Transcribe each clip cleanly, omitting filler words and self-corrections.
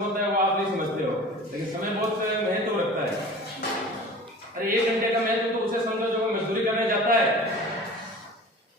होता है वो आप नहीं समझते हो, लेकिन समय बहुत महत्व रखता है। अरे 1 घंटे का महत्व तो उसे समझो जो मजदूरी करने जाता है।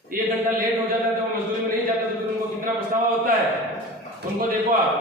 1 घंटा लेट हो जाता है तो वो मजदूरी में नहीं जाता, तो उनको कितना पछतावा होता है। उनको देखो आप,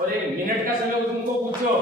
और 1 मिनट का समय उनको पूछो,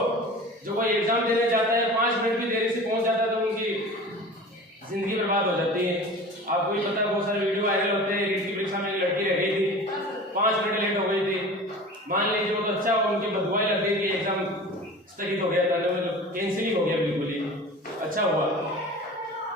जो कोई एग्जाम देने जाता है 5 मिनट भी देरी से पहुंच जाता है तो उनकी जिंदगी बर्बाद हो जाती है। आपको भी पता है, बहुत सारे वीडियो वायरल होते हैं। रीट की परीक्षा में एक लड़की रह गई थी, 5 मिनट लेट हो गई थी। मान लीजिए वो तो अच्छा हुआ, उनकी बददुआएं लग गई कि एग्जाम स्थगित हो गया था, कैंसिल ही हो गया बिल्कुल ही, अच्छा हुआ।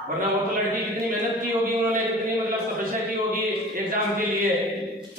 वरना वो तो लड़की कितनी मेहनत की होगी, उन्होंने कितनी मतलब तपस्या की होगी एग्जाम के लिए।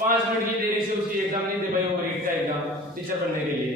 5 मिनट की देरी से उसकी एग्जाम नहीं दे पाई, वो रीट का एग्जाम टीचर बनने के लिए।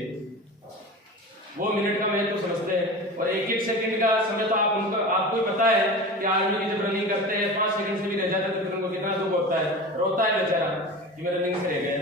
वो मिनट का महत्व समझते हैं। और 1-1 सेकंड का समय तो आपको ही पता है कि आर्मी की जब रनिंग करते हैं 5 सेकंड से भी रह जाता है तो फिर उनको कितना दुख होता है, रोता है बेचारा कि मैं रनिंग से रह गया।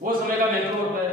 वो समय का महत्व होता है।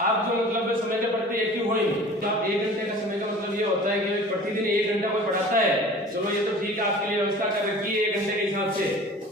आप जो मतलब समय के प्रति एक्टिव हो ही नहीं, तो आप 1 घंटे का समय का मतलब ये होता है कि प्रतिदिन 1 घंटा कोई पढ़ाता है, चलो ये तो ठीक है, आपके लिए व्यवस्था कर रखी है 1 घंटे के हिसाब से।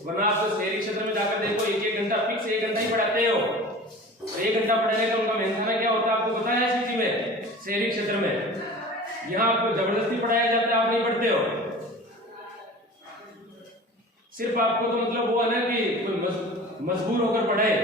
वरना आप तो शहरी क्षेत्र में जाकर देखो, 1-1 घंटा फिक्स 1 घंटा ही पढ़ाते हो। 1 घंटा पढ़ाने का उनका मेहनत क्या होता है आपको पता है। ऐसी चीज में शहरी क्षेत्र में यहाँ आपको जबरदस्ती पढ़ाया जाता है, आप नहीं पढ़ते हो। सिर्फ आपको तो मतलब वो है ना कि कोई मजबूर होकर पढ़ाए,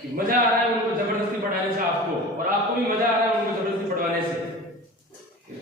कि मजा आ रहा है उनको जबरदस्ती पढ़ाने से आपको, और आपको भी मजा आ रहा है उनको जबरदस्ती पढ़वाने से।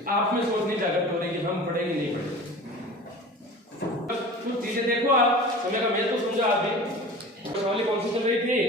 आप में सोच नहीं जागृत हो रही कि हम पढ़ेंगे नहीं पढ़ेंगे। कुछ चीजें देखो आप, समय का मैं तो समझो आप भी। प्रणाली कौन सी चल रही थी?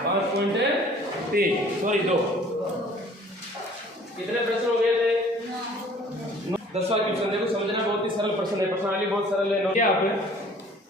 5.3 सॉरी 2। कितने प्रश्न हो गए थे? 10वां क्वेश्चन देखो, समझना बहुत ही सरल प्रश्न है, प्रश्नावली बहुत सरल है। क्या आप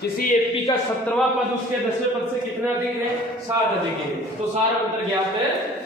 किसी एपी का 17वां पद उसके 10वें पद से कितना अधिक है? 7 अधिक है। तो सारा उत्तर ज्ञात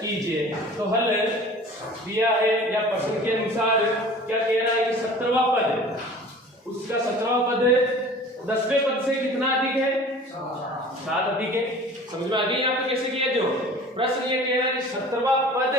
कीजिए। तो हल दिया है या प्रश्न के अनुसार क्या कह रहा है कि 17वां पद उसका 17वां पद 10वें पद से कितना अधिक है? 7 अधिक है। समझ में आ गई यहाँ पे कैसे किया? जो प्रश्न ये कह रहा है कि 17वां पद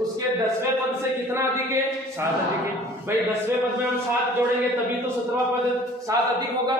उसके 10वें पद से कितना अधिक है? 7 अधिक है। भाई 10वें पद में हम 7 जोड़ेंगे तभी तो 17वां पद 7 अधिक होगा,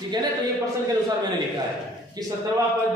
ठीक है ना। तो ये प्रश्न के अनुसार मैंने लिखा है कि 17वां पद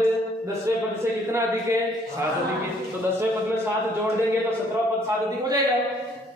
10वें पद से कितना अधिक है? 7 अधिक है। तो 10वें पद में 7 जोड़ देंगे तो 17वां पद 7 अधिक हो जाएगा,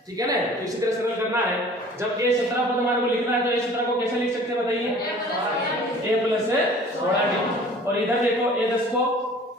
ठीक है ना। तो इसी तरह सरल करना है। जब ए 17 पद हमारे को लिखना है तो ए 17 को कैसे लिख सकते हैं बताइए? a plus 16d। और इधर देखो a 10 को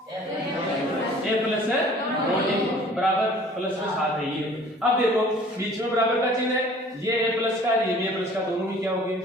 a प्लस 9d बराबर प्लस में 7 है ये। अब देखो बीच में बराबर का चिन्ह है, ये a प्लस का ये भी a प्लस का, दोनों ही क्या हो गए?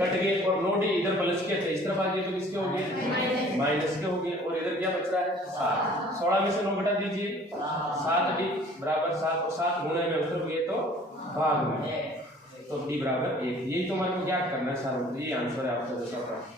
कट गए। और 9d इधर प्लस के थे, इस तरफ आ गए तो किसके हो गए? माइनस के हो गए। और इधर क्या बच रहा है? 7। 16 में से 9 घटा दीजिए, 7d बराबर 7, और 7 गुणे में उत्तर गए तो भाग में, तो d बराबर 1। यही तो हमारे को क्या करना है सारा, ये आंसर है आपका दूसरा प्रश्न।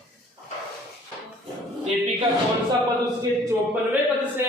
एपी का कौन सा पद उसके 54वें पद से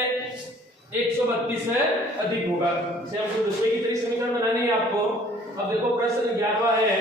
132 से अधिक होगा? इसे हमको दूसरे की तरह समीकरण बनानी है आपको। अब देखो प्रश्न 11वां है,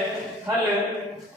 हल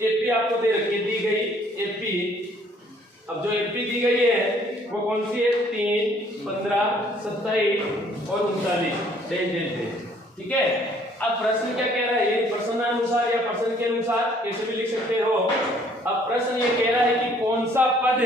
एपी आपको दे रखी दी गई एपी। अब जो एपी दी गई है वो कौन सी है? 3, 15, 27 और 39 ठीक है। अब प्रश्न क्या कह रहा है? ये प्रश्नानुसार या प्रश्न के अनुसार कैसे भी लिख सकते हो। अब प्रश्न ये कह रहा है कि कौन सा पद,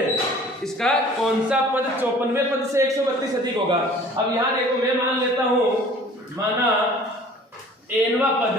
इसका कौन सा पद 54वें पद से 132 अधिक होगा। अब यहां देखो मैं मान लेता हूं, माना nवां पद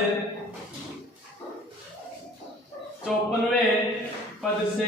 54वें पद से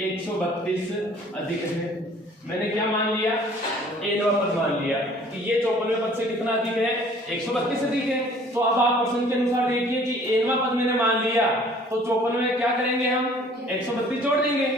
132 अधिक है। मैंने क्या मान लिया? nवां पद मान लिया कि ये 54वें पद से कितना अधिक है? 132 अधिक है। तो अब आप प्रश्न के अनुसार देखिए कि nवां पद मैंने मान लिया, तो 54 में क्या करेंगे हम? 132 जोड़ देंगे,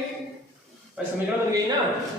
समीकरण बन गई ना।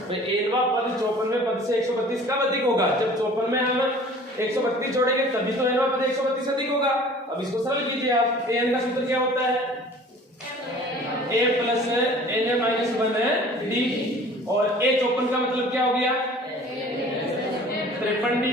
तो nवां पद 54वें पद से 132 कब अधिक होगा? जब 54 में हम 132 जोड़ेंगे तभी तो nवां पद 132 अधिक होगा। अब इसको सरल कीजिए आप। n का सूत्र क्या होता है? a plus n minus 1d। और a 54 का मतलब क्या हो गया? 53d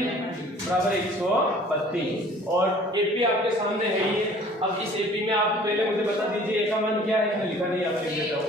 बराबर 132। और एपी आपके सामने है ये। अब इस एपी में आप पहले मुझे बता दीजिए ए का मान क्या है? लिखा नहीं, आप लिख देता हूं।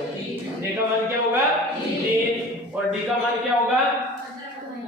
ए का मान क्या होगा? 3। और डी का मान क्या होगा?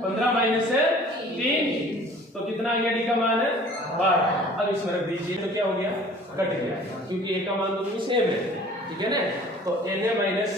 15 माइनस 3, तो कितना आ गया? डी का मान है 12। अब इसमें रख दीजिए तो क्या हो गया? कट गया, क्योंकि ए का मान दोनों सेम है, ठीक है ना। तो एन माइनस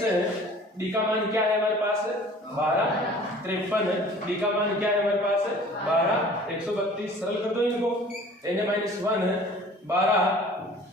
डी का मान क्या है हमारे पास? 12। 53, डी का मान क्या है हमारे पास 12, 132 सरल कर दो इनको। n माइनस 1 12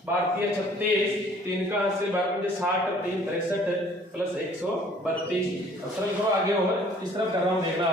12 36, 3 का 12 60, 3 63 प्लस 132। अब सरल करो आगे और इस तरफ कर रहा हूं देखना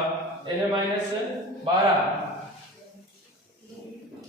n माइनस 12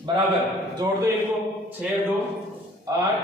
बराबर जोड़ दो इनको 6 2 8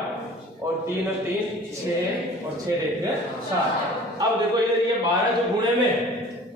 और 3 और 3 6 और 6 1 7। अब देखो इधर ये 12 जो गुणे में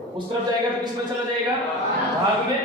उस तरफ जाएगा तो किसमें चला जाएगा भाग में।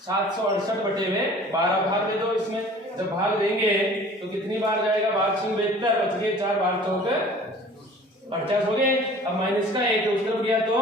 768 बटे में 12 भाग दे दो इसमें। जब भाग देंगे तो कितनी बार जाएगा भाग 72 बच गए 4 बार चौक 50 हो गए। अब माइनस का 1 उस तरफ गया तो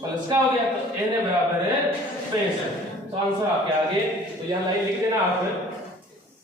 प्लस का हो गया तो n बराबर है 65। तो आंसर आपके आगे। तो यहाँ लाइन लिख देना आप,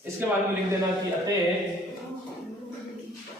इसके बाद में लिख देना कि अतः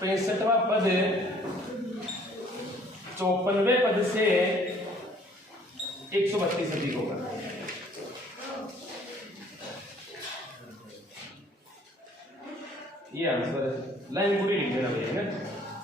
65वां पद 54वें पद से 132 अधिक होगा। ये आंसर है। लाइन पूरी लिख देना भैया ना,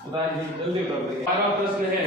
उदाहरण जल्दी उतार। आगे प्रश्न है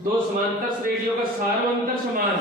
दो समांतर श्रेणियों का सारवंतर समान,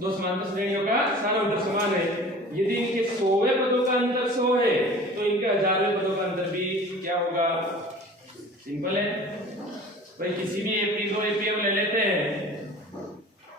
दो समांतर श्रेणियों का सारवंतर समान है। यदि इनके 100वें पदों का अंतर 100 है तो इनके 1000वें पदों का अंतर भी क्या होगा। सिंपल है भाई, किसी भी एपी दो एपी ले लेते हैं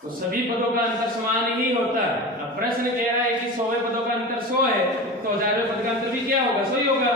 तो सभी पदों का अंतर समान ही होता है। अब प्रश्न कह रहा है कि 100वें पदों का अंतर 100 है तो 1000वें पद का अंतर भी क्या होगा 100 ही होगा।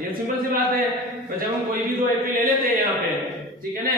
ये सिंपल सी बात है। तो जब हम कोई भी दो एपी ले लेते हैं यहाँ पे, ठीक है ना,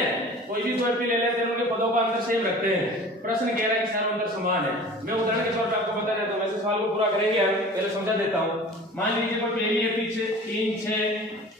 कोई भी दो एपी ले लेते हैं उनके पदों का अंतर सेम रखते हैं। प्रश्न कह रहा है कि सारवंतर समान है। मैं उदाहरण के तौर पर आपको बता देता हूँ, वैसे सवाल को पूरा करेंगे हम, पहले समझा देता हूँ। मान लीजिए कोई पहली एपी 3 6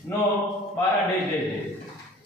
9 12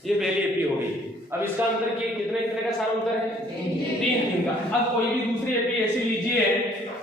ये पहली एपी हो गई। अब इसका अंतर कितने कितने का सारवंतर है 3 का। अब कोई भी दूसरी एपी ऐसी लीजिए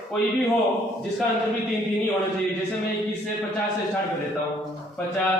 कोई भी हो जिसका अंतर भी 3 ही होना चाहिए। जैसे मैं 21 से 50 से स्टार्ट कर देता हूँ, 50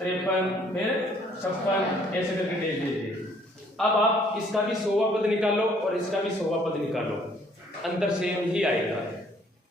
53 फिर 56 ऐसे करके डेज लीजिए। अब आप इसका भी 100वां पद निकालो और इसका भी 100वां पद निकालो, अंतर सेम ही आएगा।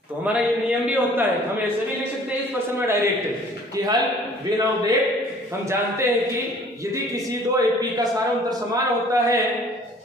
तो हमारा ये नियम भी होता है, हम ऐसे भी लिख सकते हैं इस प्रश्न में डायरेक्ट कि हल बिन ऑफ दैट। हम जानते हैं कि यदि किसी दो एपी का सारवंतर समान होता है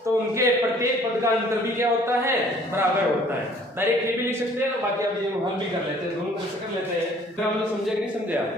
तो उनके प्रत्येक पद का अंतर भी क्या होता है बराबर होता है। डायरेक्ट ये भी लिख सकते हैं, तो बाकी आप ये हल भी कर लेते हैं, दोनों तरह से कर लेते हैं। फिर हम लोग समझे कि नहीं समझे आप।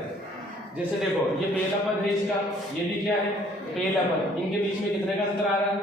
जैसे देखो ये पहला पद है इसका, ये भी क्या है पहला पद, इनके बीच में कितने का अंतर आ रहा है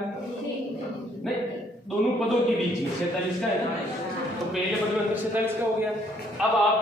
नहीं, दोनों पदों के बीच में 47 का है ना, तो पहले पद में अंतर 47 का हो गया। अब आप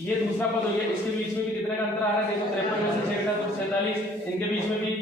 ये दूसरा पद हो गया, इसके बीच में भी कितने का अंतर आ रहा है देखो, 53 में से 6 तो 47, इनके बीच में भी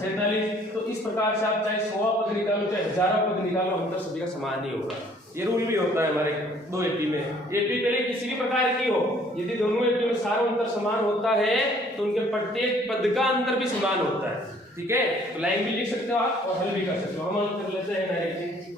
47। तो इस प्रकार से आप चाहे 100वां पद निकालो चाहे 1000वां पद निकालो, अंतर सभी का समान ही होगा। ये रूल भी होता है हमारे दो एपी में। एपी पहले किसी भी प्रकार की हो, यदि दोनों एपी में सारवंतर समान होता है तो उनके प्रत्येक पद का अंतर भी समान होता है। ठीक है, तो लाइन भी लिख सकते हो आप और हल भी कर सकते हो। हम हल कर लेते हैं डायरेक्टली।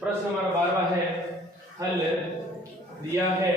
प्रश्न हमारा 12वां है, हल दिया है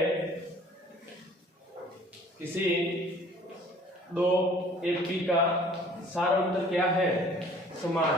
किसी दो एपी का सारवंतर क्या है समान,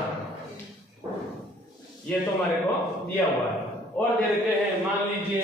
ये तो हमारे को दिया हुआ है। और दे रखे हैं, मान लीजिए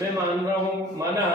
मैं मान रहा हूं, माना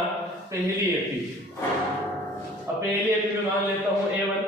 पहली एपी, अब पहली एपी में मान लेता हूं A1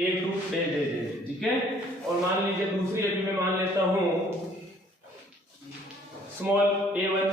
A2 दे दे दे, ठीक है। और मान लीजिए दूसरी एपी में मान लेता हूं स्मॉल A1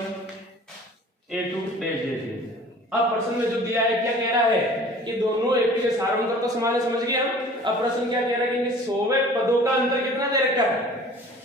A2 दे दे दे। अब प्रश्न में जो दिया है क्या कह रहा है कि दोनों एपी के सारवंतर तो समान है, समझ गए हम। अब प्रश्न क्या कह रहा है कि इनके 100वें पदों का अंतर कितना दे रखा है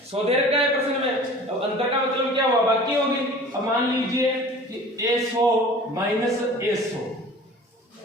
100 दे रखा है प्रश्न में। अब अंतर का मतलब क्या हुआ बाकी होगी। अब मान लीजिए कि A100 माइनस A100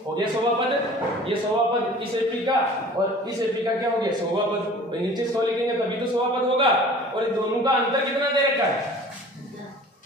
हो गया 100वां पद, ये 100वां पद इस एपी का और इस एपी का क्या हो गया 100वां पद। नीचे 100 लिखेंगे तभी तो 100वां पद होगा। और इन दोनों का अंतर कितना दे रखा है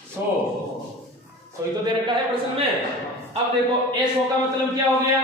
100 ही तो दे रखा है प्रश्न में। अब देखो A100 का मतलब क्या हो गया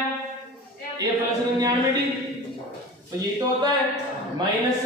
A प्लस 99D, तो यही तो होता है माइनस।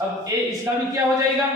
अब A इसका भी क्या हो जाएगा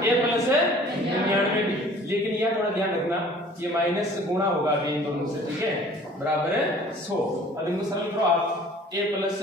A प्लस 99D, लेकिन यह थोड़ा ध्यान रखना ये माइनस गुणा होगा अभी इन दोनों से, ठीक है, बराबर है 100। अब इनको सरल करो आप, A प्लस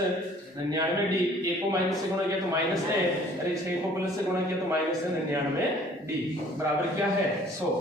99D, A को माइनस से गुणा किया तो माइनस है, अरे इसके A को प्लस से गुणा किया तो माइनस है 99D, बराबर क्या है 100।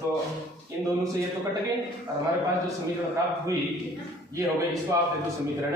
तो इन दोनों से ये तो कट गए और हमारे पास जो समीकरण प्राप्त हुई ये हो गई, इसको आप देखो समीकरण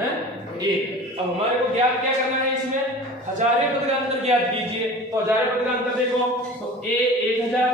1। अब हमारे को ज्ञात क्या करना है इसमें हजारे पद का अंतर ज्ञात कीजिए। तो हजारे पद का अंतर देखो तो a 1000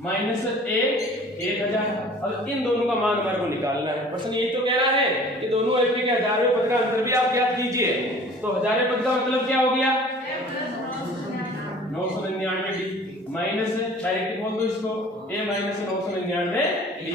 माइनस a 1000। अब इन दोनों का मान हमारे को निकालना है। प्रश्न यही तो कह रहा है कि दोनों एपी के हजारे पद का अंतर भी आप ज्ञात कीजिए। तो हजारे पद का मतलब क्या हो गया 999 माइनस डायरेक्ट बोल दो इसको a माइनस 999 डी।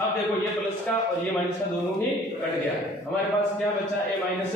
अब देखो ये प्लस का और ये माइनस का दोनों ही कट गया। हमारे पास क्या बचा a माइनस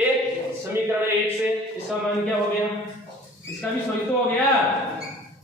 1। समीकरण 1 से इसका मान क्या हो गया, इसका भी सही तो हो गया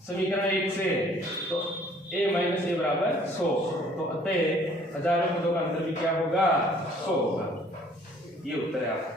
समीकरण 1 से। तो a माइनस a बराबर 100। तो अतः हजारों पदों का अंतर भी क्या होगा 100 होगा। ये उत्तर है आपका।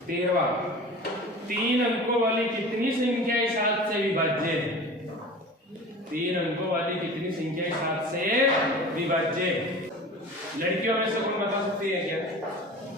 तेरहवां, 3 अंकों वाली कितनी संख्याएं 7 से विभाज्य है। 3 अंकों वाली कितनी संख्याएं 7 से विभाज्य है। लड़कियों में से कौन बता सकती है क्या?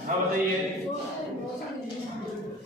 हाँ बताइए।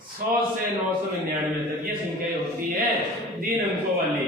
100 से 999 तक ये संख्याएं होती है 3 अंकों वाली।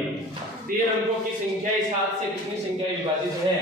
3 अंकों की संख्याएं 7 से कितनी संख्याएं विभाजित है?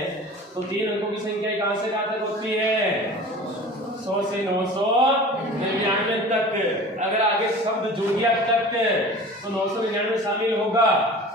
तो 3 अंकों की संख्याएं कहां से कहां तक होती है 100 से 999 तक। अगर आगे शब्द जुड़ गया तक तो 999 शामिल होगा।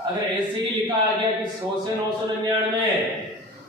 अगर ऐसे ही लिखा आ गया कि 100 से 999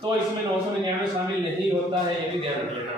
तो इसमें 999 शामिल नहीं होता है, ये भी ध्यान रखना।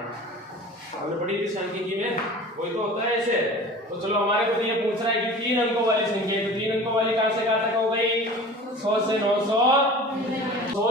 हमने पढ़ी थी सांख्यिकी में, वही तो होता है ऐसे। तो चलो हमारे को ये पूछ रहा है कि 3 अंकों वाली संख्या, तो 3 अंकों वाली कहां से कहां तक हो गई 100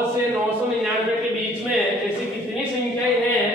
से 999 के बीच में ऐसी कितनी संख्याएं हैं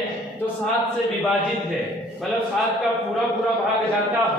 जो 7 से विभाजित है, मतलब 7 का पूरा पूरा भाग जाता हो।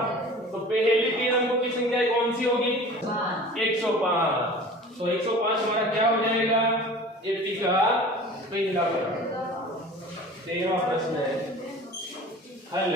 तो पहली 3 अंकों की संख्या कौन सी होगी 105। तो 105 हमारा क्या हो जाएगा एपी का पहला प्रश्न। 13वां प्रश्न है हल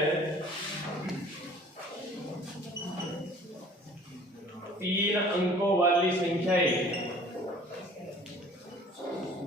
3 अंकों वाली संख्याएं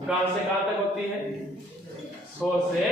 कहां से कहां तक होती है 100 से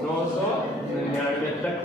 999 तक।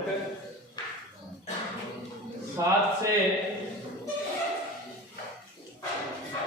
7 से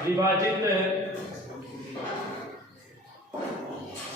विभाजित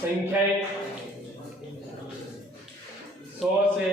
संख्याएं 100 से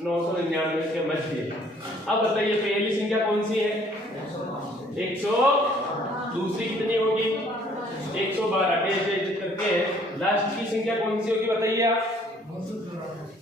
999 के मध्य। अब बताइए पहली संख्या कौन सी है 100, दूसरी कितनी होगी 112 करके लास्ट की संख्या कौन सी होगी बताइए आप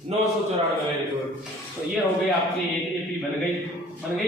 994। Very good. तो ये हो गई आपकी एक एपी बन गई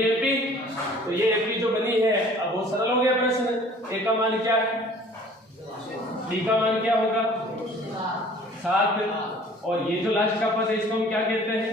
एपी। तो ये एपी जो बनी है अब बहुत सरल हो गया प्रश्न। ए का मान क्या है डी का मान क्या होगा 7 और ये जो लास्ट का पद है इसको हम क्या कहते हैं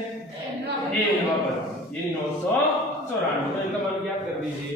एन पद, ये 994। तो इनका मान क्या कर दीजिए।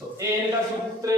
तो एन का सूत्र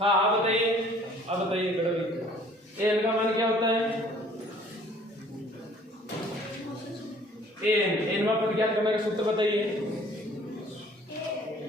हाँ आप बताइए एन का मान क्या होता है एन पद ज्ञात करने का सूत्र बताइए।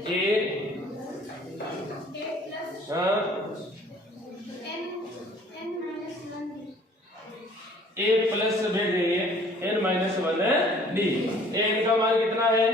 ए हाँ ए प्लस भेज देंगे एन माइनस 1 डी। एन का मान कितना है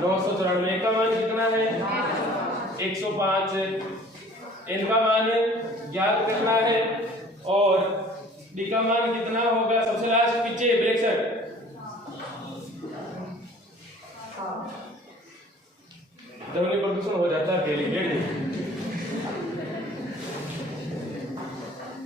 994, का मान कितना है 105। एन का मान ज्ञात करना है और डी का मान कितना होगा सबसे लास्ट पीछे ब्रेक सर ध्वनि प्रदूषण हो जाता है पहले।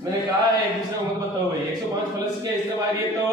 मैंने कहा है एक दूसरे को पता हो गई 105 प्लस के इस्तेमाल ये तो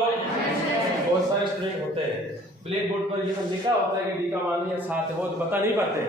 बहुत सारे स्टूडेंट होते हैं ब्लैक बोर्ड पर ये सब लिखा होता है कि डी का मान या 7 है, वो तो बता नहीं पाते,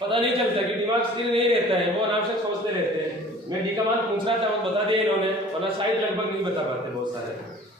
पता नहीं चलता कि दिमाग स्थिर नहीं रहता है, वो अनावश्यक सोचते रहते हैं। मैं डी का मान पूछना चाहूँ बता दिया इन्होंने, वरना शायद लगभग नहीं बता पाते बहुत सारे।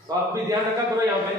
तो आप भी ध्यान रखा करो यहाँ पे।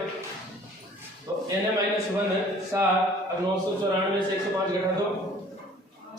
तो n माइनस 1 7। अब 994 से 105 घटा दो,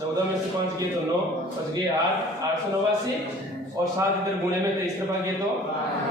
14 में से 5 किए तो 9 बच गए 8, 889 और 7 इधर गुणे में 23 तरफ गए तो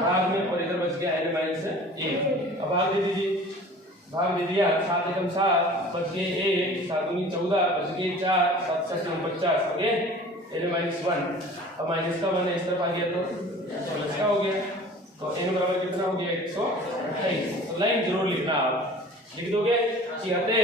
भाग में और इधर बच गया n माइनस 1। अब भाग दे दीजिए, भाग दे दिया 7 एकम 7 बच गए 1, 7 दूनी 14 बच गए 4, 7 7 50 हो गए n माइनस 1। अब माइनस का 1 इस तरफ आ गया तो प्लस का हो गया। तो n बराबर कितना हो गया 128। तो लाइन जरूर लिखना, आप लिख दोगे 76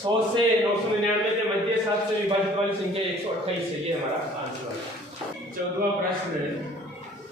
100 से 999 के मध्य 7 से विभाजित वाली संख्या 128 है। ये हमारा आंसर है। 14वां प्रश्न,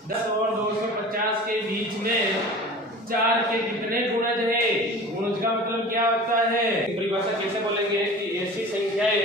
10 और 250 के बीच में 4 के कितने गुणज है? गुणज का मतलब क्या होता है? परिभाषा कैसे बोलेंगे कि ऐसी संख्याएं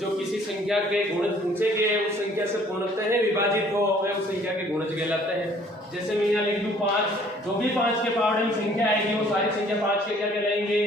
जो किसी संख्या के गुणज पूछे गए उस संख्या से पूर्णतः विभाजित हो वे उस संख्या के गुणज कहलाते हैं। जैसे मैं यहाँ लिख दूं 5, जो भी 5 के पावर में संख्या आएगी वो सारी संख्या 5 के क्या कहलाएंगे?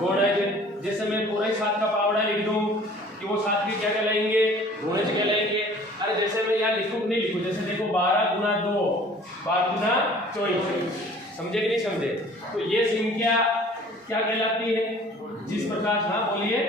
गुणज। जैसे मैं पूरे 7 का पावड़ा लिख दूं कि वो 7 के क्या कहलाएंगे? गुणज कहलाएंगे। अरे जैसे मैं यहाँ लिखूं नहीं लिखूं, जैसे देखो 12 गुना 2 12 गुना 24, समझे कि नहीं समझे? तो ये संख्या क्या कहलाती है? जिस प्रकार, हाँ बोलिए,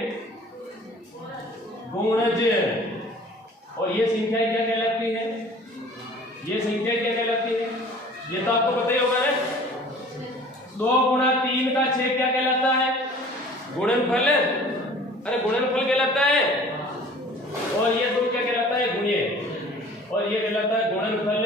गुणज। और ये संख्या क्या कहलाती है? ये संख्या क्या कहलाती है? ये तो आपको पता ही होगा ना। 2 गुना 3 का 6 क्या कहलाता है? गुणनफल। अरे गुणनफल कहलाता है। और ये 2 क्या कहलाता है? गुण्य। और ये कहलाता है गुणनफल।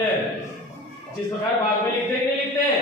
जिस प्रकार भाग में लिखते हैं कि नहीं लिखते हैं?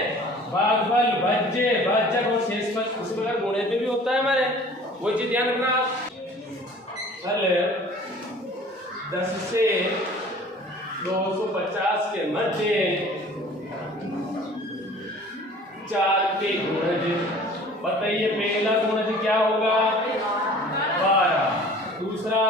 भागफल, भाज्य, भाजक और शेषफल, उसी प्रकार गुणे पे भी होता है हमारे। वो चीज ध्यान रखना। फल 10 से 250 के मध्य 4 के गुणज बताइए। पहला गुणज क्या होगा? 12। दूसरा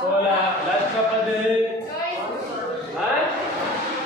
16। लास्ट का पद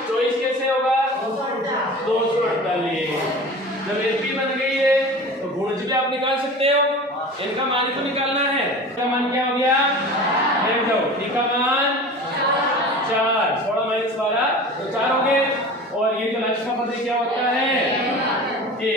24 कैसे होगा? 248। जब एपी बन गई है तो गुणज भी आप निकाल सकते हो। इनका मान तो निकालना है। इसका मान क्या हो गया? देख जाओ, डी का मान 4, 16 माइनस 12 तो 4 हो गए। और ये जो लास्ट का पद क्या होता है? ए।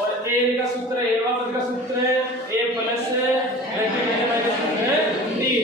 और ए का सूत्र, एवा पद का सूत्र है ए प्लस डी।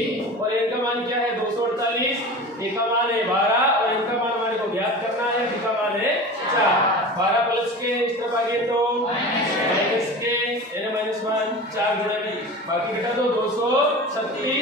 और इनका मान क्या है? 248। ए का मान है 12 और इनका मान हमारे को ज्ञात करना है। डी का मान है 4। 12 प्लस के इस तरफ आगे तो माइनस के -1 4 गुणे में बाकी घटा दो 236।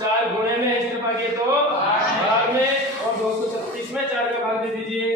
4 गुणे में इस तरफ आगे तो भाग में और 236 में 4 का भाग दे दीजिए।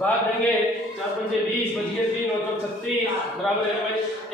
भाग देंगे 4 पंजे 20 बच गए 3 और 36 बराबर है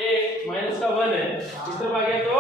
1 माइनस का 1 है। इस तरफ आ गया तो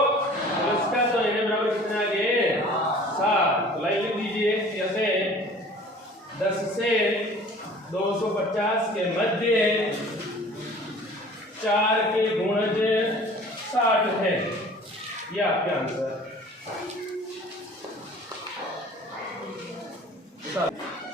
प्लस का, तो इन्हें बराबर कितना आ गए? 7। लाइन लिख दीजिए जैसे 10 से 250 के मध्य 4 के गुणज 60 है। ये आपका आंसर।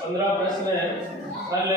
15 प्रश्न है। हल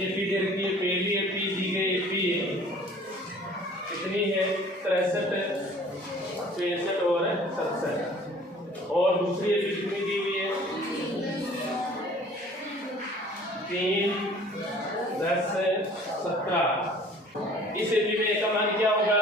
एपी दे रखी है। पहली एपी दी गई एपी कितनी है? 63, 65 और 67। और दूसरी एपी कितनी दी हुई है? 3, 10, 17। इस एपी में ए का मान क्या होगा?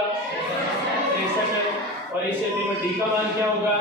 63। और इस एपी में डी का मान क्या होगा?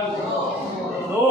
2।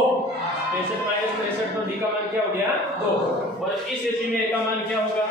65 माइनस 63 तो डी का मान क्या हो गया? 2। और इस एपी में ए का मान क्या होगा?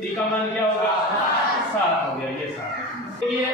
डी का मान क्या होगा? 7 हो गया। ये 7। ये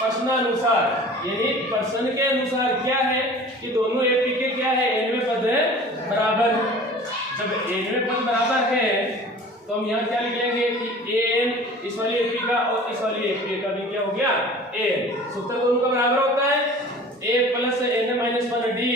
प्रश्नानुसार यानी प्रश्न के अनुसार क्या है कि दोनों एपी के क्या है? एनवे पद बराबर। जब एनवे पद बराबर है तो हम यहाँ क्या लिख लेंगे कि एन इस वाली एपी का और इस वाली एपी का भी क्या हो गया? एन। सूत्र दोनों का बराबर होता है ए प्लस एन माइनस 1 डी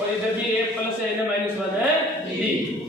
और इधर भी ए प्लस एन माइनस 1 है डी।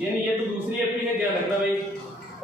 यानी ये तो दूसरी एपी है, ध्यान रखना भाई।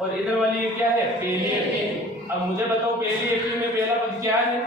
और इधर वाली ये क्या है? पहली एपी। अब मुझे बताओ पहली एपी में पहला पद क्या है?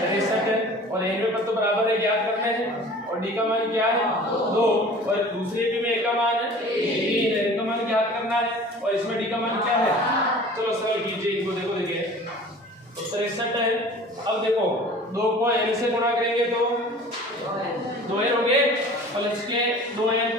63 है। और एन में पद तो बराबर है, ज्ञात करना है। और डी का मान क्या है? 2। और दूसरी एपी में ए का मान है 3 है, इनका मान ज्ञात करना है। और इसमें डी का मान क्या है? चलो सरल कीजिए इनको। देखो देखिए तो 63 है। अब देखो 2 को n से गुणा करेंगे तो 2n हो गए प्लस के 2n।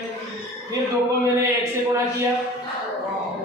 फिर 2 को मैंने 1 से गुणा किया,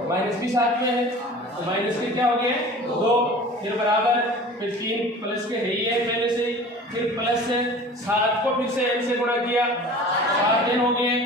माइनस भी साथ में है तो माइनस के क्या हो गए? 2। फिर बराबर, फिर 3 प्लस के है ही है पहले से ही। फिर प्लस 7 को फिर से n से गुणा किया 7n हो गए।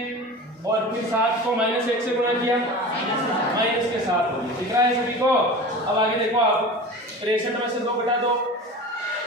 और फिर 7 को माइनस 1 से गुणा किया माइनस के 7 हो गए। दिख रहा है सभी को? अब आगे देखो आप 63 में से 2 घटा दो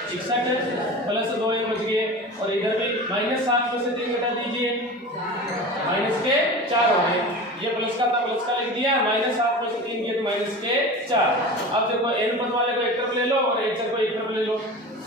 61 प्लस 2n बच गए। और इधर भी -7 में से 3 घटा दीजिए माइनस के 4 हो गए। ये प्लस का था, प्लस का लिख दिया, -7 में से 3 किए तो माइनस के 4। अब देखो n पद वाले को एक तरफ ले लो और एक चर को एक तरफ ले लो।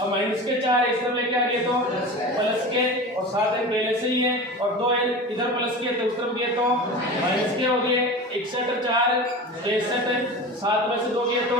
अब माइनस के 4 इस तरफ लेके आ गए तो प्लस के, और 7n पहले से ही है, और 2n इधर प्लस के तो उस तरफ गए तो माइनस के हो गए। 61 और 4 63, 7 में से 2 गए तो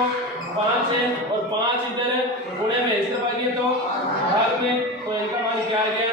5n, और 5 इधर गुणे में इस तरफ आ गए तो भाग में, तो इनका मान क्या आ गया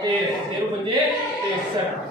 13, 13 पंजे 63।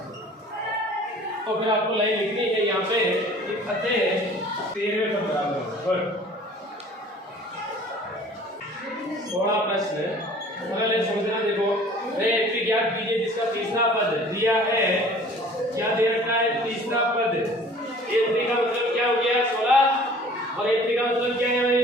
तो फिर आपको लाइन लिखनी है यहाँ पे कि अतः 13वें पद बराबर। थोड़ा प्रश्न पहले समझना, देखो एपी ज्ञात कीजिए जिसका तीसरा पद दिया है। क्या दे रखा है? तीसरा पद। ए3 का मतलब क्या हो गया 16, और ए3 का मतलब क्या है भाई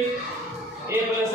a प्लस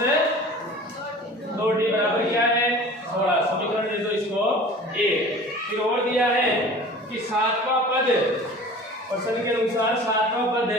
2d बराबर क्या है 16। समीकरण दे दो इसको a। फिर और दिया है कि सातवां पद, प्रश्न के अनुसार सातवां पद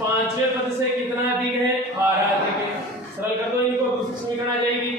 पांचवें पद से कितना अधिक है 12 अधिक है। सरल कर दो इनको, दूसरी समीकरण आ जाएगी।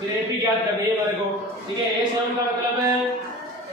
फिर एपी ज्ञात करनी है हमारे को, ठीक है। a7 का मतलब है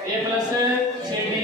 a प्लस 6d,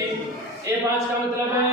a5 का मतलब है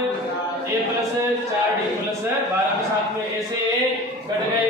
a प्लस 4d प्लस 12 के साथ में a से a कट गए,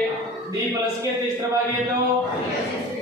d प्लस के तो इस तरफ आ गए तो,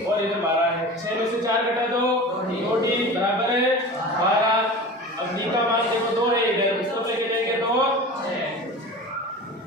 और इधर 12 है, 6 में से 4 घटा दो 2d बराबर है 12। अब d का मान देखो 2 है, इधर इसको लेके जाएंगे तो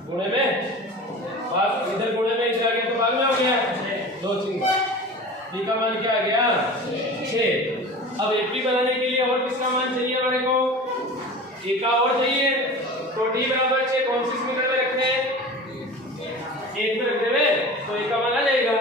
गुणे में भाग, इधर गुणे में इधर आ गया तो भाग में हो गया 2 चिन्ह। d का मान क्या आ गया 6। अब एपी बनाने के लिए और किसका मान चाहिए हमारे को? a का और चाहिए, तो d बराबर 6 कौन सी समीकरण में रखते हैं? 1 में रख देवे तो a का मान आ जाएगा।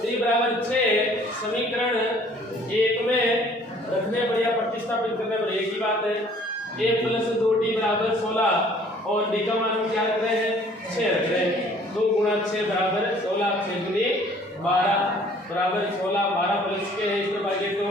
d बराबर 6 समीकरण 1 में रखने बढ़िया, प्रतिस्थापित करने बढ़िया की बात है। a प्लस 2d बराबर 16, और d का मान हम क्या रख रहे हैं 6 रख रहे हैं। 2 गुणा 6 बराबर 16, 6 गुनी 12 बराबर 16, 12 प्लस के है इस पर भागे तो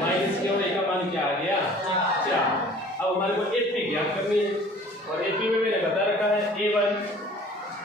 माइनस के, और a का मान क्या आ गया 4। अब हमारे को एपी ज्ञात करनी है, और एपी में मैंने बता रखा है a1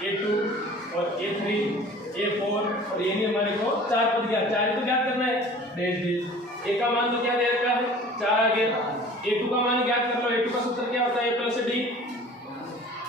a2 और a3 a4, और ये नहीं हमारे को 4 पद ज्ञात, 4 तो ज्ञात करना है डेज। a का मान तो क्या दे रखा है 4 आ गया। a2 का मान ज्ञात कर लो, a2 का सूत्र क्या होता है a प्लस d।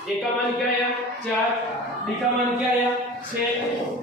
a का मान क्या आया 4, d का मान क्या आया 6,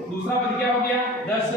दूसरा पद क्या हो गया 10।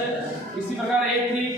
इसी प्रकार a3,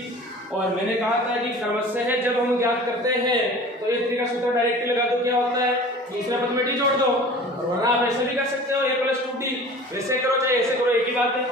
और मैंने कहा था कि क्रमशः है जब हम ज्ञात करते हैं तो a3 का सूत्र डायरेक्टली लगा दो, क्या होता है तीसरे पद में d जोड़ दो, और वरना आप ऐसे भी कर सकते हो a प्लस 2d, वैसे करो चाहे ऐसे करो एक ही बात है।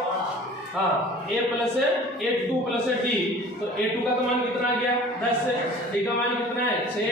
हाँ a plus a2 plus d, तो a2 का तो मान कितना आ गया 10, d का मान कितना है 6,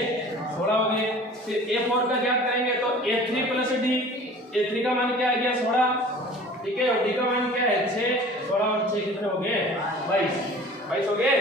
16 हो गए। फिर a4 का ज्ञात करेंगे तो a3 प्लस d, a3 का मान क्या आ गया 16, ठीक है, और d का मान क्या है 6, 16 और 6 कितने हो गए 22 हो गए।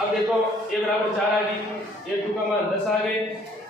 अब देखो a बराबर 4 आ गई, a2 का मान 10 आ गए,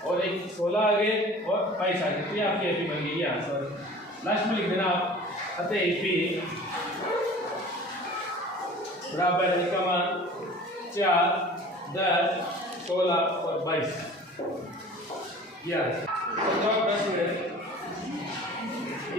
और एक 16 आ गए, और 22 आ गए। तो ये आपकी एपी बन गई, ये आंसर लास्ट में लिख देना आप। अतः एपी बराबर का मान 4, 10, 16 और 22। प्रश्न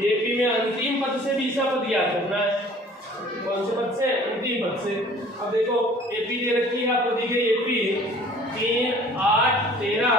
एपी में अंतिम पद से 20 पद याद करना है। कौन से पद से? अंतिम पद से। अब देखो एपी दे रखी है आपको, दी गई एपी 3, 8, 13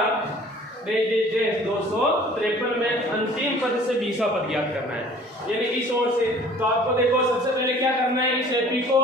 253 में अंतिम पद से 20 पद याद करना है, यानी इस ओर से। तो आपको देखो सबसे पहले क्या करना है, इस एपी को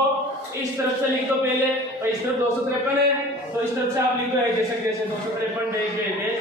इस तरफ से लिख दो पहले, और इस तरफ 253 है तो इस तरफ से आप लिख दो जैसे जैसे 253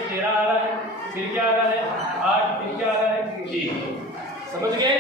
13 आ रहा है, फिर क्या आ रहा है 8, फिर क्या आ रहा है 3। समझ गए?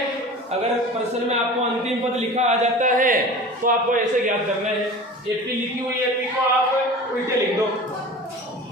अगर प्रश्न में आपको अंतिम पद लिखा आ जाता है तो आपको ऐसे ज्ञात करना है। एपी लिखी हुई एपी को आप उल्टे लिख दो,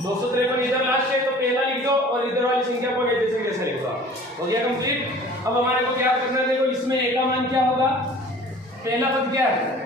253 इधर लास्ट है तो पहला लिख दो, और इधर वाली संख्या को जैसे जैसे लिख दो। हो गया कंप्लीट। अब हमारे को क्या करना है, देखो इसमें ए का मान क्या होगा, पहला पद क्या है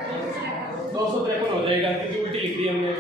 253 हो जाएगा क्योंकि उल्टी लिख दी हमने।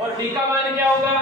और डी का मान क्या होगा,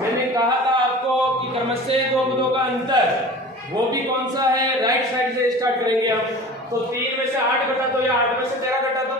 मैंने कहा था आपको कि क्रमशः दो पदों का अंतर, वो भी कौन सा है, राइट साइड से स्टार्ट करेंगे हम। तो 3 में से 8 घटा दो, या 8 में से 13 घटा दो,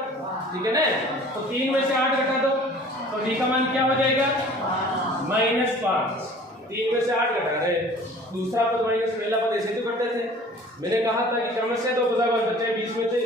ठीक है ना। तो 3 में से 8 घटा दो तो डी का मान क्या हो जाएगा -5। 3 में से 8 घटा रहे, दूसरा पद माइनस पहला पद, ऐसे तो करते थे। मैंने कहा था कि क्रमशः दो पद बचे हैं, बीच में से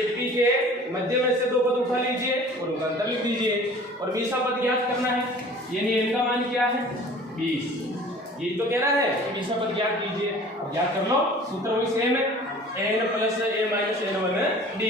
एपी के मध्य में से दो पद उठा लीजिए और उनका अंतर लिख दीजिए, और 20 पद ज्ञात करना है। यानी n का मान क्या है 20, ये तो कह रहा है कि बीसवां पद ज्ञात कीजिए। अब ज्ञात कर लो, सूत्र वही सेम है, n plus a minus n1 d।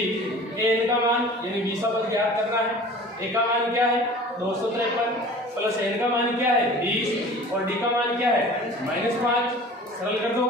n का मान यानी बीसवां पद ज्ञात करना है। a का मान क्या है 253 प्लस n का मान क्या है 20 और d का मान क्या है -5। सरल कर दो,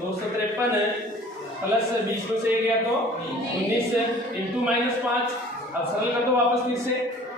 253 प्लस 20 में से गया तो 19 इंटू -5। अब सरल कर दो वापस फिर से,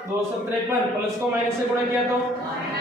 253 प्लस को माइनस से गुणा किया तो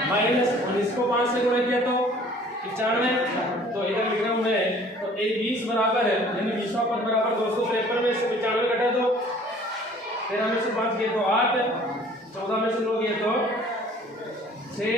माइनस, 19 को 5 से गुणा किया तो 95। तो इधर लिख रहा हूं मैं, तो 20 बराबर है यानी 20वां पद बराबर 253 में से 95 घटा दो, 13 में से 5 गए तो 8, 14 में से 9 गए तो 6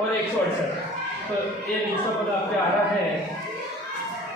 और 168। तो ये 20वां पद आपके आ रहा है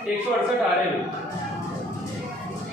168 आ रहे हैं,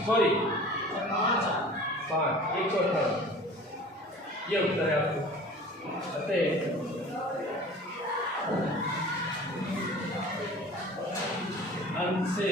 सॉरी 5 118। ये उत्तर है आपको। अतः अंत से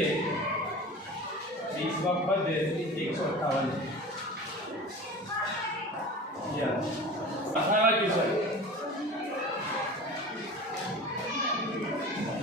20वां पद 158। या 18वां क्वेश्चन,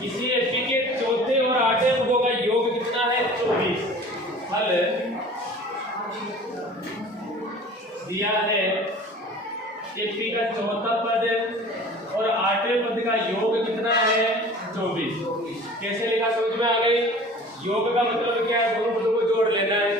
किसी एपी के चौथे और आठवें पदों का योग कितना है 24। हल दिया है एपी का चौथा पद और आठवें पद का योग कितना है 24। कैसे लिखा समझ में आ गई? योग का मतलब क्या है, दोनों पदों को जोड़ लेना है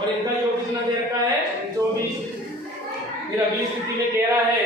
और इनका योग कितना दे रखा है 24। फिर अगली स्थिति में कह रहा है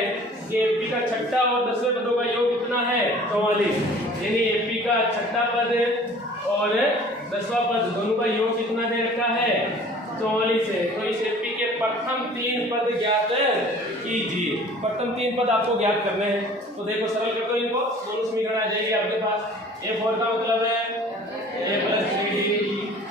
कि एपी का छठा और 10वें पदों का योग कितना है 44, यानी एपी का छठा पद और 10वां पद दोनों का योग कितना दे रखा है 44 है। तो इस एपी के प्रथम 3 पद ज्ञात कीजिए। प्रथम 3 पद आपको ज्ञात करने हैं। तो देखो सरल कर दो इनको, दोनों समीकरण आ जाएगी आपके पास। a4 का मतलब है a प्लस 3d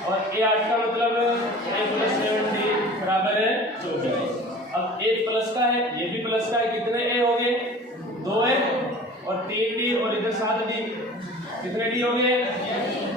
और a8 का मतलब a प्लस 7d बराबर है 24। अब a प्लस का है, ये भी प्लस का है, कितने a हो गए 2 है और 3d और इधर 7d, कितने d हो गए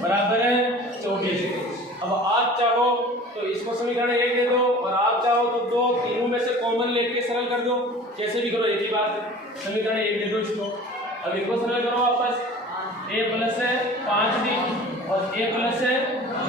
बराबर है 24। अब आप चाहो तो इसको समीकरण 1 दे दो और आप चाहो तो 2 तीनों में से कॉमन लेके सरल कर दो, कैसे भी करो एक ही बात है। समीकरण 1 दे दो इसको। अब इनको सरल करो वापस, a प्लस है 5d और a प्लस है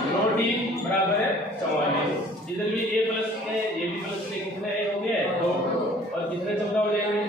9d बराबर है 44। इधर भी a प्लस है, ये भी प्लस है, कितने a हो गए 2 और कितने 14 हो जाएंगे।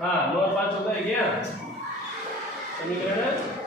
हाँ 9 और 5 14 है क्या, समीकरण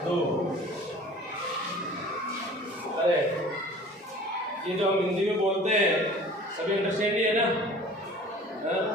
2। अरे ये जो हम हिंदी में बोलते हैं सभी अंडरस्टैंड ही है ना,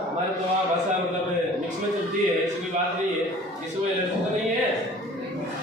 हमारी तो भाषा मतलब मिक्स में चलती है, ऐसी कोई बात नहीं है, इसको एलर्जी तो नहीं है,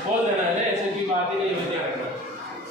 बोल देना है, ऐसी कोई बात ही नहीं है, ध्यान रखना।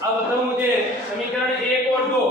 अब बताओ मुझे समीकरण 1 और 2,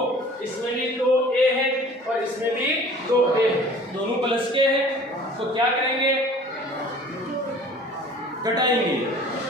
इसमें भी 2a है और इसमें भी 2a, दोनों प्लस के हैं, तो क्या करेंगे घटाएंगे।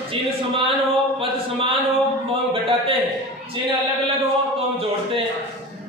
चिन्ह समान हो पद समान हो तो हम घटाते हैं, चिन्ह अलग अलग हो तो हम जोड़ते हैं।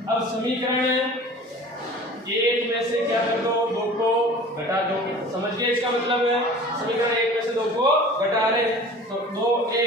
अब समीकरण 1 में से क्या कर दो 2 को घटा दो, समझ गए इसका मतलब है। समीकरण 1 में से 2 को घटा रहे तो 2a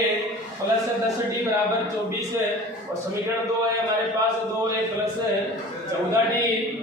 प्लस 10d बराबर 24 है और समीकरण 2 है हमारे पास, 2a प्लस 14d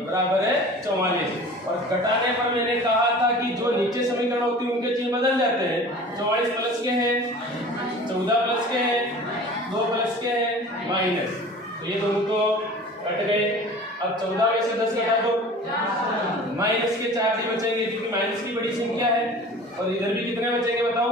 बराबर है 44। और घटाने पर मैंने कहा था कि जो नीचे समीकरण होती है उनके चिन्ह बदल जाते हैं। 44 प्लस के हैं, 14 प्लस के हैं, 2 प्लस के हैं, माइनस, तो ये दोनों तो कट गए। अब 14 में से 10 घटा दो, माइनस के 4 ही बचेंगे क्योंकि माइनस की बड़ी संख्या है। और इधर भी कितने बचेंगे बताओ,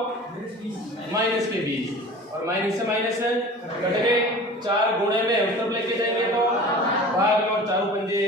माइनस के 20 और माइनस से माइनस कट गए। 4 गुणे में उत्तर लेके जाएंगे तो भाग में और 4 पंजे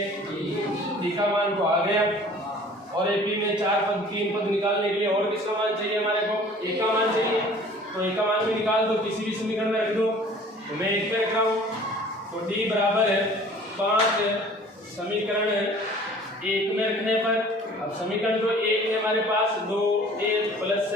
डी का मान तो आ गया। और एपी में 4 पद 3 पद निकालने के लिए और किसका मान चाहिए हमारे को, एक का मान चाहिए, तो एक का मान भी निकाल दो, किसी भी समीकरण में रख दो। तो मैं एक पे रख रहा हूँ तो डी बराबर है 5 समीकरण 1 में रखने पर। अब समीकरण जो 1 है हमारे पास 2a प्लस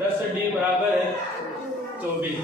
10d बराबर है 24,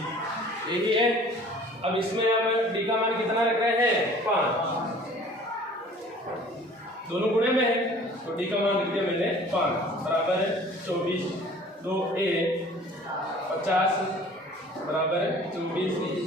यही है। अब इसमें हम डी का मान कितना रख रहे हैं 5, दोनों गुणे में है तो डी का मान लिख दिया मैंने 5 बराबर है 24। 2a 50 बराबर है 24,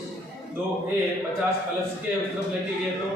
2a 50 प्लस के तरफ लेके गए तो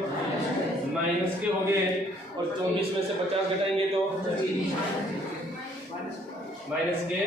माइनस के हो गए और 24 में से 50 घटाएंगे तो माइनस के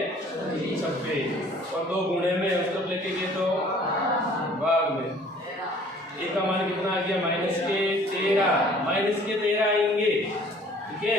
26 और 2 गुणे में मतलब लेके गए तो भाग में। ए का मान कितना आ गया माइनस के 13 आएंगे। ठीक है,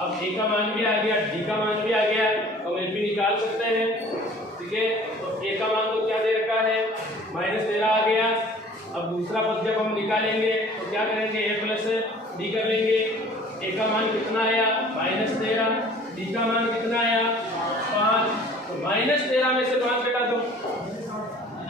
अब ए का मान भी आ गया, डी का मान भी आ गया, तो हम भी निकाल सकते हैं। ठीक है, तो ए का मान तो क्या दे रखा है -13 आ गया। अब दूसरा पद जब हम निकालेंगे तो क्या करेंगे, ए प्लस डी कर लेंगे। ए का मान कितना आया -13, डी का मान कितना आया 5, तो -13 में से 5 घटा दो,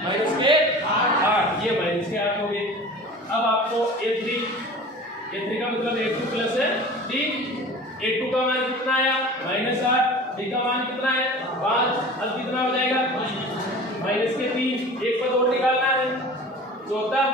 माइनस के 8, ये माइनस के 8 हो गए। अब आपको A3 का मतलब A2 प्लस डी, A2 का मान कितना आया -8, डी का मान कितना है 5, अब कितना हो जाएगा माइनस के 3, एक पद और निकालना है, चौथा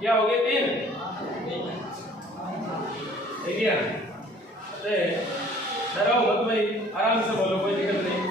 क्या हो गया 3। ठीक है, डराओ मत भाई, आराम से बोलो, कोई दिक्कत नहीं।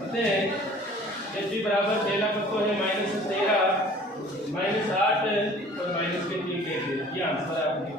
कहते हैं H बराबर पहला पद तो है -13, -8 और माइनस के 3 दे दिए, ये आंसर है आपके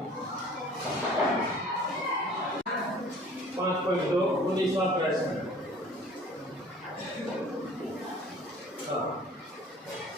5.2 19वां प्रश्न।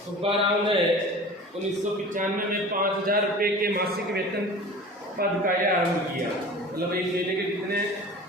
सुब्बाराव ने 1995 में 5000 रुपये के मासिक वेतन पद कार्य आरंभ किया। मतलब एक महीने के कितने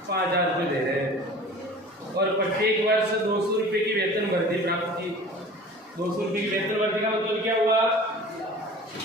5000 रुपये दे रहे हैं और प्रत्येक वर्ष 200 रुपये की वेतन वृद्धि प्राप्त की। 200 रुपये की वेतन वृद्धि का मतलब क्या हुआ,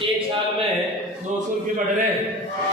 एक साल में 200 रुपये बढ़ रहे,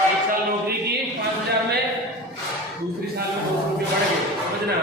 एक साल नौकरी की 5000 में, दूसरी साल में 200 रुपये बढ़ गए। समझना,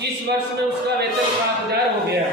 किस वर्ष में उसका वेतन 5000 हो गया।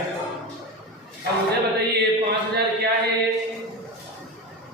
अब मुझे बताइए 5000 क्या है,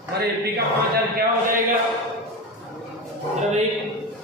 हमारे एपी का 5000 क्या हो जाएगा। जब एक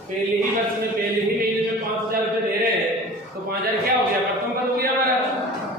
पहले ही वर्ष में पहले ही महीने में 5000 रुपये दे रहे हैं तो 5000 क्या हो गया, प्रथम पद हो गया हमारा।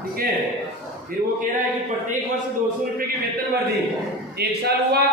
ठीक है, फिर वो कह रहा है कि प्रत्येक वर्ष 200 रुपये की वेतन वृद्धि, एक साल हुआ,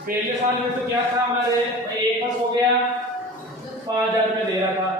पहले साल में तो क्या था हमारे एक वर्ष हो गया 5000 रुपये दे रहा था,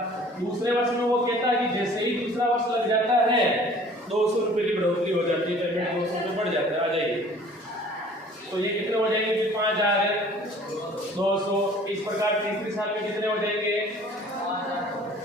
दूसरे वर्ष में वो कहता है कि जैसे ही दूसरा वर्ष लग जाता है 200 रुपये की बढ़ोतरी हो जाती है, पेमेंट 200 रुपये बढ़ जाता है, आ जाएगी। तो ये कितने हो जाएंगे फिर 5200। इस प्रकार तीसरे साल में कितने हो जाएंगे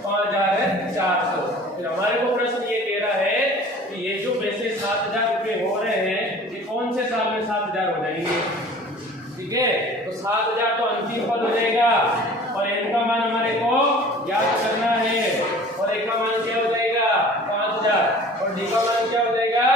5400। फिर हमारे को प्रश्न ये कह रहा है कि ये जो पैसे 7000 रुपये हो रहे हैं ये कौन से साल में 7000 हो जाएंगे। ठीक है, तो 7000 तो अंतिम पद हो जाएगा और n का मान हमारे को याद करना है, और a का मान क्या हो जाएगा 5000 और d का मान क्या हो जाएगा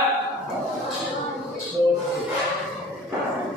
200।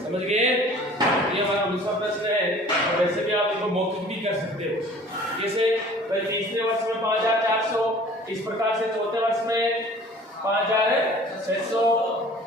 समझ गए, ये हमारा दूसरा प्रश्न है। और वैसे भी आप इसको मौखिक भी कर सकते हो, जैसे तीसरे वर्ष में 5400, इस प्रकार से चौथे वर्ष में 5600,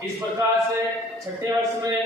इस प्रकार से छठे वर्ष में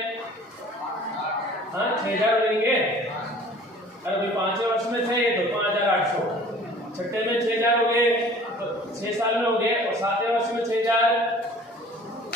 6000 बनेंगे। अरे भाई पांचवें वर्ष में थे तो 5800, छठे में 6000 हो गए, तो 6 साल में हो गए, और सातवें वर्ष में 6000,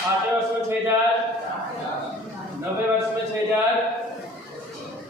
आठवें वर्ष में 6000, 9वें वर्ष में 6000,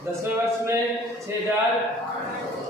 10वें वर्ष में 6000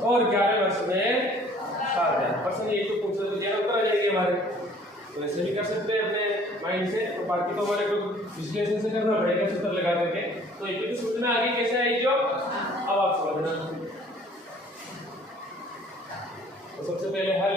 और 11वें वर्ष में 7000। प्रश्न ये तो पूछ सकते हैं, उत्तर आ जाएंगे हमारे। तो ऐसे भी कर सकते हैं अपने माइंड से, तो बाकी तो हमारे को विश्लेषण से करना पड़ेगा सूत्र लगा करके। तो एक तो सूचना आगे कैसे आई जो अब आप समझना। तो सबसे पहले हल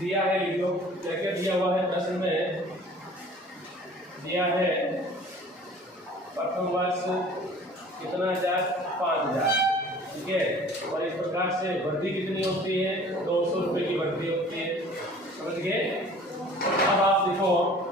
दिया है, लिखो क्या क्या दिया हुआ है प्रश्न में। दिया है प्रथम वर्ष कितना 5000, ठीक है, और इस प्रकार से वृद्धि कितनी होती है 200 रुपये की वृद्धि होती है। समझ गए। अब आप देखो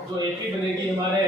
जो एपी बनेगी हमारे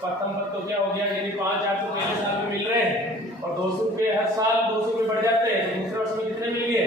प्रथम पद तो क्या हो गया, यानी 5000 तो पहले साल में मिल रहे हैं और 200 रुपये हर साल 200 रुपये बढ़ जाते हैं, तो दूसरे वर्ष में कितने मिल गए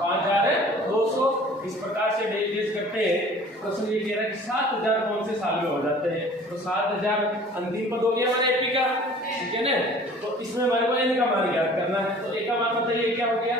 5200। इस प्रकार से डेज करते हैं। प्रश्न ये कह रहा है कि 7000 कौन से साल में हो जाते हैं, तो 7000 अंतिम पद हो गया हमारे एपी का, ठीक है ना। तो इसमें हमारे को एन का मान ज्ञात करना है। तो ए का मान बताइए क्या हो गया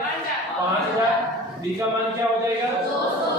5000, डी का मान क्या हो जाएगा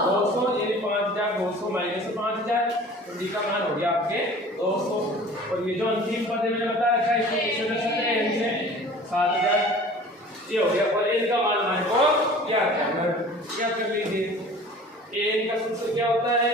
200, यानी 5200 माइनस 5000, तो डी का मान हो गया आपके 200। और ये जो अंतिम पद है मैंने बता रखा है इसको कर सकते हैं इनसे 7000, ये हो गया। और एन का मान हमारे को क्या करना है, क्या कर लीजिए। एन का सूत्र क्या होता है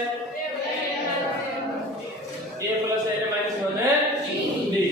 ए प्लस एन माइनस 1 डी।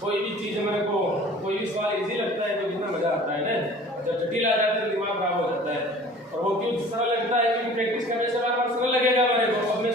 कोई भी चीज हमारे को कोई भी सवाल इजी लगता है तो कितना मजा आता है ना, जब जटिल आ जाता है तो दिमाग खराब हो जाता है। और वो क्यों सरल लगता है क्योंकि प्रैक्टिस करने से बार बार सरल लगेगा हमारे को, अपने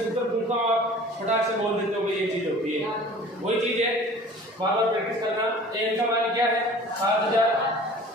बार बार प्रैक्टिस करना। एन का मान क्या है 7000,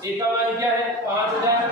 ए का मान क्या है 5000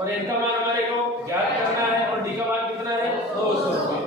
और एन का मान हमारे को ज्ञात करना है और डी का मान कितना है 200 रुपये।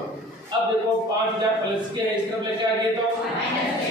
अब देखो 5000 प्लस के है, इस तरफ लेके आ गए तो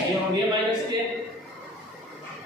ये हो गए माइनस के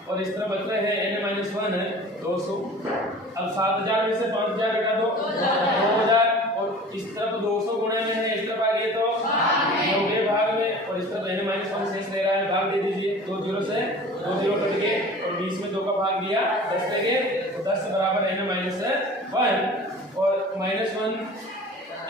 और इस तरफ बच रहे हैं n-1 है 200। अब 7000 में से 5000 घटा दो 2000 और इस तरफ 200 गुणे में है, इस तरफ आ गए तो ये हो गए भाग में और इस तरफ n-1 शेष रह रहा है, भाग दे दीजिए। 2 0 से 2 0 कट गए और 20 में 2 का भाग दिया 10 रह गए तो 10 बराबर n-1 और -1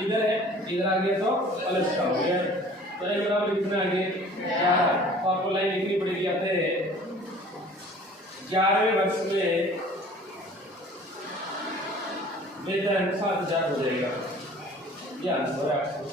इधर है, इधर आ गया तो प्लस का हो गया तो n बराबर कितना आ गया 11। तो आपको लाइन लिखनी पड़ेगी। आते हैं 11वें वर्ष में वेतन 7000 हो जाएगा, ये आंसर है आपको।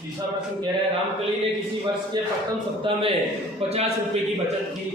तीसरा प्रश्न कह रहा है रामकली ने किसी वर्ष के प्रथम सप्ताह में 50 रुपए की बचत की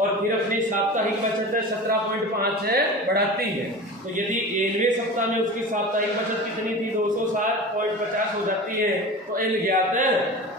और फिर अपनी साप्ताहिक बचत 17.5 है बढ़ाती है, तो यदि 11वें सप्ताह में उसकी साप्ताहिक बचत कितनी थी 207.50 हो जाती है तो एन ज्ञात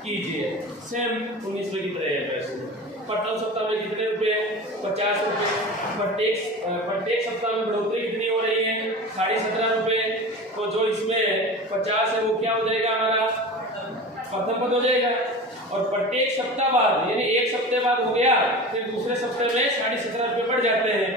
कीजिए। सेम 19 में कितने हैं पैसे, प्रथम सप्ताह में कितने रुपए 50 रुपए, प्रत्येक सप्ताह में बढ़ोतरी कितनी हो रही है 17.5 रुपए, तो जो इसमें 50 है वो क्या हो जाएगा हमारा प्रथम पद हो जाएगा और प्रत्येक सप्ताह बाद यानी एक सप्ताह बाद हो गया फिर दूसरे सप्ताह में 17.5 रुपये बढ़ जाते हैं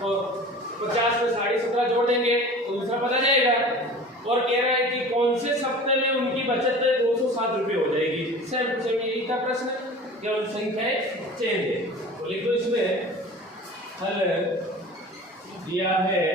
तो 50 में 17.5 जोड़ देंगे तो दूसरा पद आ जाएगा। और कह रहा है कि कौन से सप्ताह में उनकी बचत 207 रुपये हो जाएगी। सेम यही था प्रश्न, केवल संख्याएं चेंज है। तो लिख दो इसमें हल दिया है।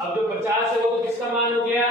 अब जो 50 है वो तो किसका मान हो गया,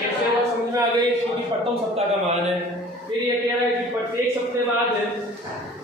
कैसे वो समझ में आ गई, क्योंकि प्रथम सप्ताह का मान है। फिर ये कह रहा है कि प्रत्येक सप्ताह बाद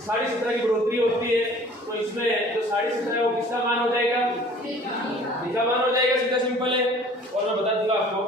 17.5 की बढ़ोतरी होती है तो इसमें जो 17.5 है वो किसका मान हो जाएगा, डी का मान हो जाएगा, सीधा सिंपल है। और मैं बता दूंगा आपको,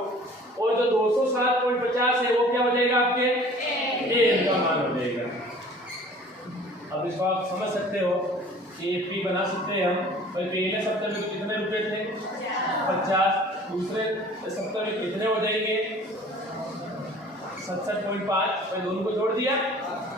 और जो 207.50 है वो क्या हो जाएगा आपके एन का मान हो जाएगा। अब इसको आप समझ सकते हो कि पी बना सकते हैं हम। भाई पहले सप्ताह में कितने रुपए थे 50, दूसरे सप्ताह में कितने हो जाएंगे 67.5, भाई दोनों को जोड़ दिया,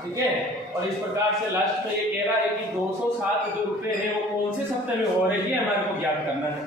ठीक है। और इस प्रकार से लास्ट में ये कह रहा है कि 207 जो रुपए हैं वो कौन से सप्ताह में हो रही है हमारे को ज्ञात करना है,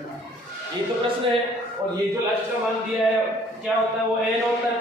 ये तो प्रश्न है। और ये जो लास्ट का मान दिया है क्या होता है वो एन होता है,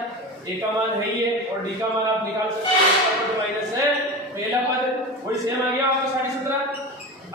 ए का मान है ही है और डी का मान आप निकाल सकते हैं, तो माइनस है पहला पद वही सेम आ गया आपका 17.5।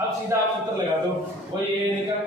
अब सीधा आप सूत्र लगा दो, वही ए निकल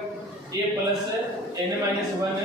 ए प्लस n-1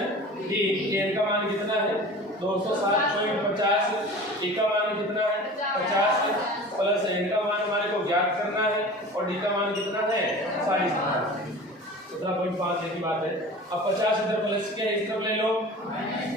डी, एन का मान कितना है 207.50, ए का मान कितना है 50 प्लस एन का मान हमारे को ज्ञात करना है और डी का मान कितना है 17.5 की बात है। अब 50 इधर प्लस के इस तरफ ले लो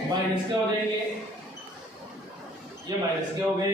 माइनस के हो जाएंगे, ये माइनस के हो गए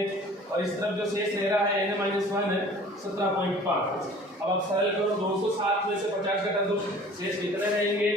और इस तरफ जो शेष रह रहा है n-1 17.5। अब आप सरल करो 207 में से 50 घटा दो, शेष कितने रहेंगे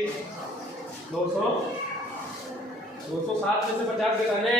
207 में से 50 घटाने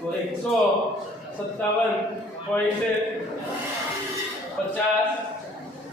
तो 157.50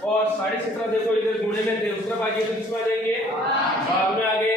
और 17.5 देखो इधर गुणे में थे, उस तरफ आगे तो किसमें आ जाएंगे भाग में आगे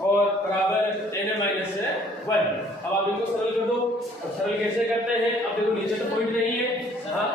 और बराबर n-1। अब आप इनको सरल कर दो, और सरल कैसे करते हैं, अब देखो नीचे तो पॉइंट नहीं है, हाँ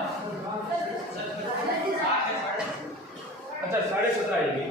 अच्छा 17.5 आएगी।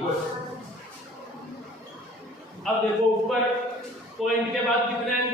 अब देखो ऊपर पॉइंट के बाद कितने अंक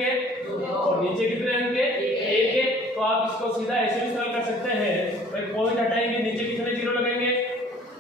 और नीचे कितने अंक एक है, तो आप इसको सीधा ऐसे भी सरल कर सकते हैं। भाई पॉइंट हटाएंगे नीचे कितने जीरो लगाएंगे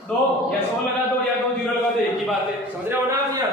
2 या 100 लगा दो या 2 जीरो लगा दो, एक ही बात है, समझ रहे हो ना आप। यहाँ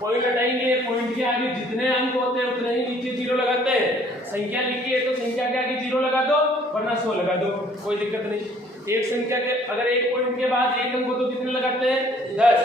पॉइंट हटाएंगे, पॉइंट के आगे जितने अंक होते हैं उतने ही नीचे जीरो लगाते हैं। संख्या लिखी है तो संख्या के आगे जीरो लगा दो वरना 100 लगा दो, कोई दिक्कत नहीं। एक संख्या के अगर एक पॉइंट के बाद एक अंक हो तो कितने लगाते हैं 10,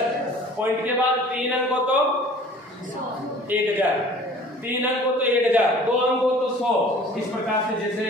पॉइंट के बाद 3 अंक हो तो 1000, 3 अंक हो तो 1000, 2 अंक हो तो 100। इस प्रकार से जैसे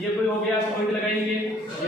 ये कोई हो गया पॉइंट लगाएंगे ये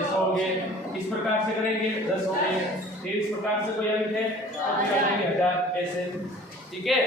100 हो गए, इस प्रकार से करेंगे 10 हो गए, फिर इस प्रकार से कोई अंक है तो फिर लगाएंगे 1000 ऐसे, ठीक है।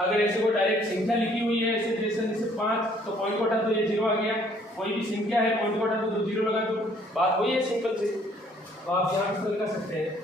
अगर ऐसे को डायरेक्ट संख्या लिखी हुई है ऐसे जैसे 5 तो पॉइंट को हटा दो ये जीरो आ गया, कोई भी संख्या है पॉइंट को हटा दो तो जीरो लगा दो, बात वही है सिंपल सी। तो आप यहाँ पर कर सकते हैं।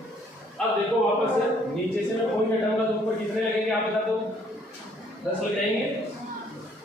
अब देखो वापस नीचे से मैं पॉइंट हटाऊंगा तो ऊपर कितने लगेंगे आप बता दो? 10 लग जाएंगे,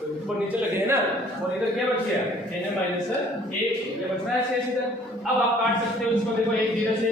ऊपर नीचे लगे हैं ना। और इधर क्या बच गया? n माइनस 1 ये बच रहा है शेष इधर। अब आप काट सकते हो इसको, देखो 1 0 से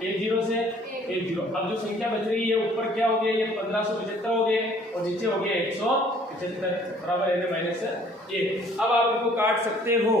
1 0। अब जो संख्या बच रही है ऊपर क्या हो गया? ये 1575 हो गए और नीचे हो गया 175 बराबर n माइनस 1। अब आप इनको काट सकते हो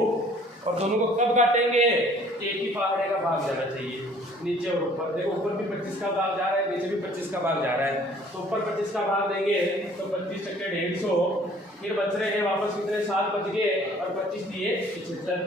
और दोनों को कब काटेंगे? एक ही पहाड़े का भाग जाना चाहिए, नीचे और ऊपर। देखो ऊपर भी 25 का भाग जा रहा है, नीचे भी 25 का भाग जा रहा है, तो ऊपर 25 का भाग देंगे तो 25 टक्के 150, फिर बच रहे हैं वापस कितने? 7 बच गए और 25 दिए 75,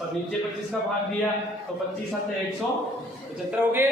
और नीचे 25 का भाग दिया तो 25 7 175 हो गए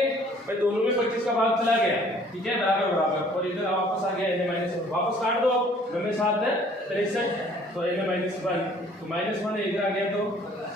भाई। दोनों में 25 का भाग चला गया, ठीक है, बराबर बराबर। और इधर वापस आ गया n माइनस 1, वापस काट दो। 9 में 7 है 63, तो n माइनस 1, तो माइनस 1 इधर आ गया तो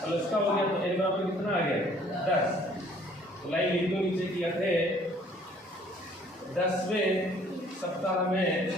प्लस का हो गया, तो n बराबर कितना आ गया? 10। तो लाइन लिख दो नीचे की अर्थ है 10वें सप्ताह में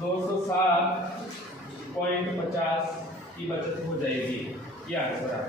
207.50 की बचत हो जाएगी। ये आंसर है।